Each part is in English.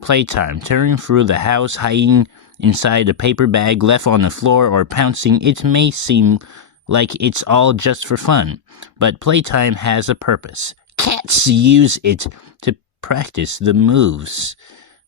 Playtime. Tearing through the house, hiding inside a paper bag left on the floor, or pouncing. It may seem like it's all just for fun, but playtime has a purpose. Cats use it to practice the moves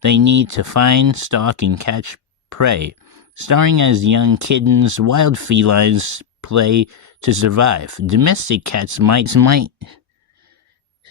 they need to find, stalk, and catch prey. Starting as young kittens, wild felines play to survive. Domestic cats might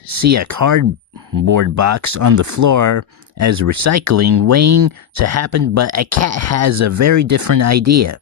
see a cardboard box on the floor as recycling waiting to happen, but a cat has a very different idea.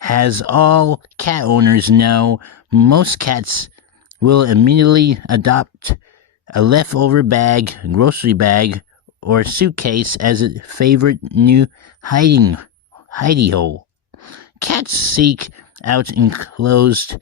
As all cat owners know, most cats will immediately adopt a leftover bag, grocery bag, or suitcase as a favorite new hidey hole. Cats seek out enclosed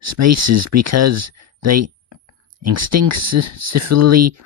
spaces because they instinctively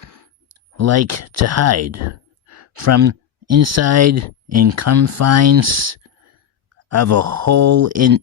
like to hide from inside in confines of a hole in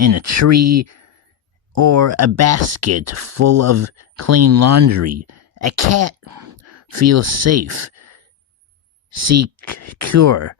a tree or a basket full of clean laundry. A cat feels safe, secure.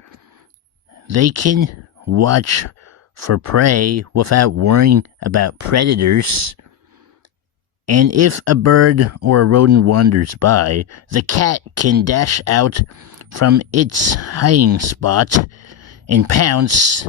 They can watch for prey without worrying about predators. And if a bird or a rodent wanders by, the cat can dash out from its hiding spot and pounce.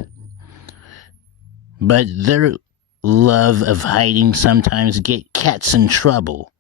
But their love of hiding sometimes get cats in trouble.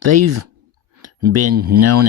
They've been known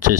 to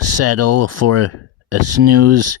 settle for a snooze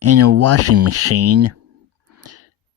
in a washing machine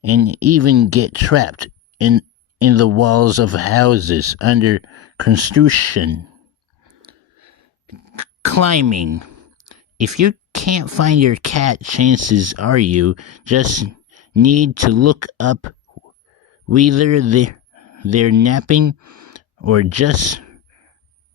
and even get trapped in the walls of houses under construction. Climbing. If you can't find your cat, chances are you just need to look up whether they're napping or just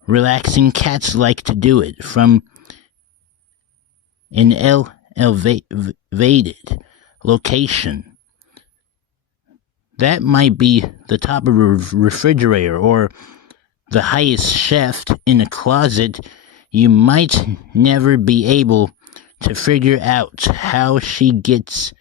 relaxing. Cats like to do it from an elevated location. That might be the top of a refrigerator or the highest shelf in a closet. You might never be able to figure out how she gets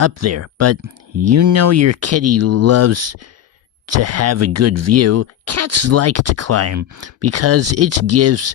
up there, but you know your kitty loves to have a good view. Cats like to climb because it gives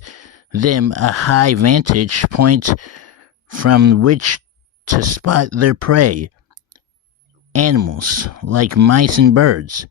them a high vantage point from which to spot their prey, animals like mice and birds.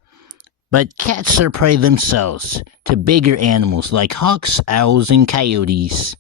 But cats are prey themselves to bigger animals like hawks, owls, and coyotes.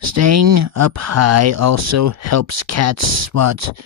Staying up high also helps cats spot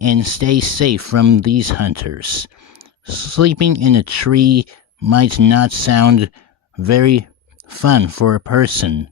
and stay safe from these hunters. Sleeping in a tree might not sound very fun for a person,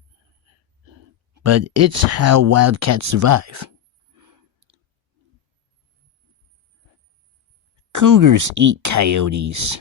but it's how wild cats survive. Cougars eat coyotes.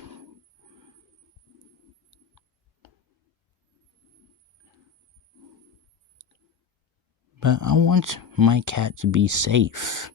But I want my cat to be safe.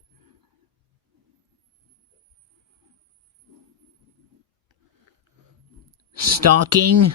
Stalking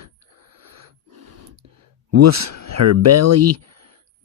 with her belly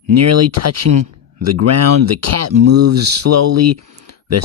nearly touching the ground, the cat moves slowly. The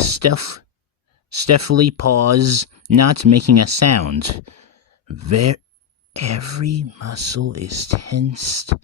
stealthily paws, not making a sound. Every muscle is tensed,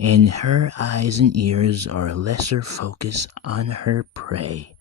and her eyes and ears are a lesser focus on her prey.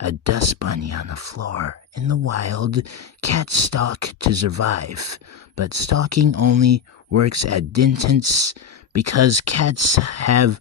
A dust bunny on the floor. In the wild, cats stalk to survive, but stalking only works at distance because cats have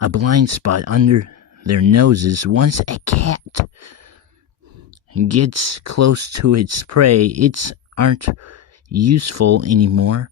a blind spot under their noses. Once a cat gets close to its prey, it aren't useful anymore,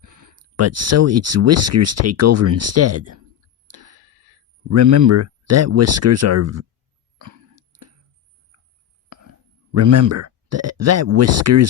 but so its whiskers take over instead. Remember that whiskers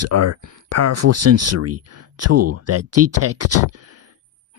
are powerful sensory tool that detect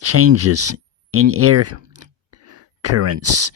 changes in air currents.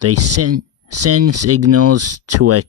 They send signals to a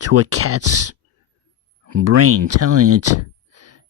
to a cat's brain, telling it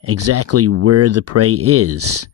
exactly where the prey is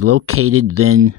located. Then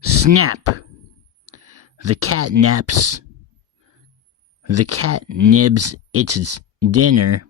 snap! The cat naps. The cat nibs its dinner.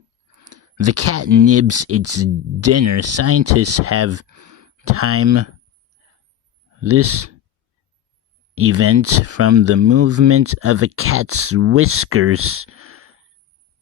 The cat nibs its dinner. Scientists have timed this event from the movement of a cat's whiskers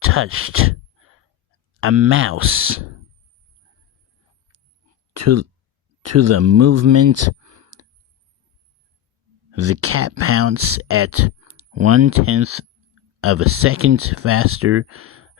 touched a mouse to the movement. The cat pounced at 1/10 of a second faster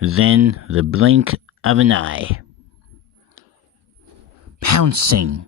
than the blink of an eye. Pouncing.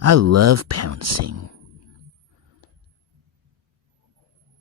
I love pouncing.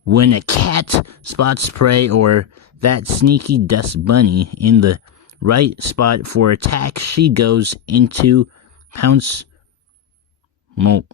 When a cat spots prey or that sneaky dust bunny in the right spot for attack, she goes into pounce mode.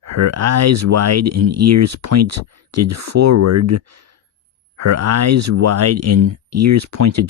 Her eyes wide and ears pointed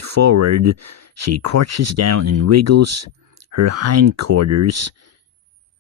forward. She crouches down and wiggles her hindquarters.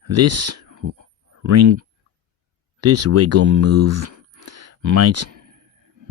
This wiggle move might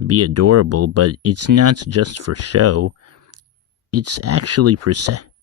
be adorable, but it's not just for show. It's actually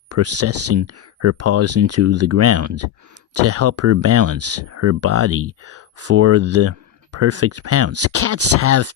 processing her paws into the ground to help her balance her body for the perfect pounce. Cats have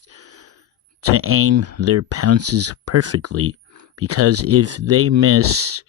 to aim their pounces perfectly, because if they miss,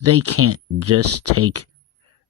they can't just take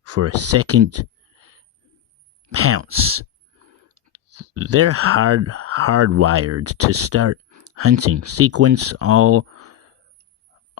for a second pounce. They're hardwired to start hunting sequence all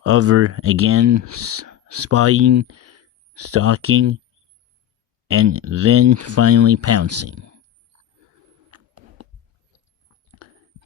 over again, spying, stalking, and then finally pouncing.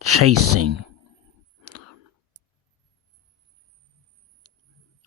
Chasing.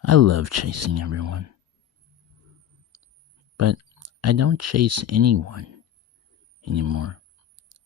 I love chasing everyone, but I don't chase anyone anymore.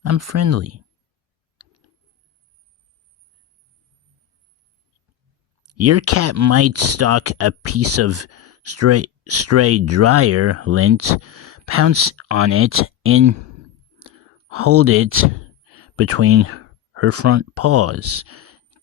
I'm friendly. Your cat might stalk a piece of stray dryer lint, pounce on it, and hold it between her front paws,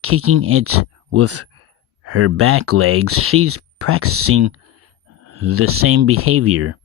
kicking it with her back legs. She's practicing the same behavior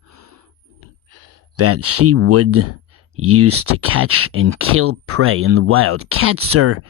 that she would use to catch and kill prey in the wild. Cats are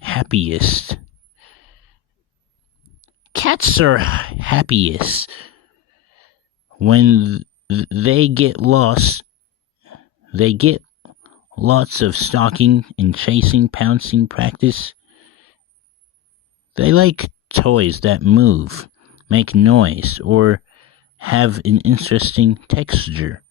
happiest when they get lost. They get lots of stalking and chasing, pouncing practice. They like toys that move, make noise, or have an interesting texture.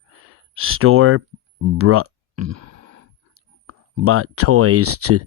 Store-bought toys to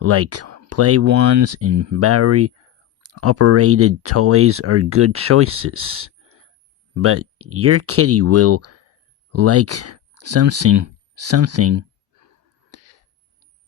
like play ones and battery-operated toys are good choices. But your kitty will like something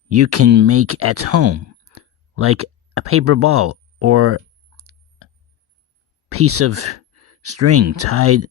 you can make at home, like a paper ball or piece of string tied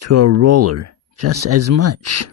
to a roller just as much.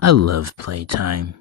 I love playtime.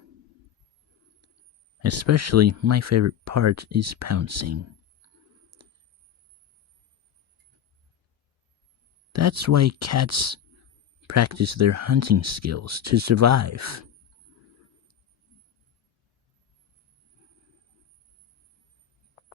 Especially my favorite part is pouncing. That's why cats practice their hunting skills to survive.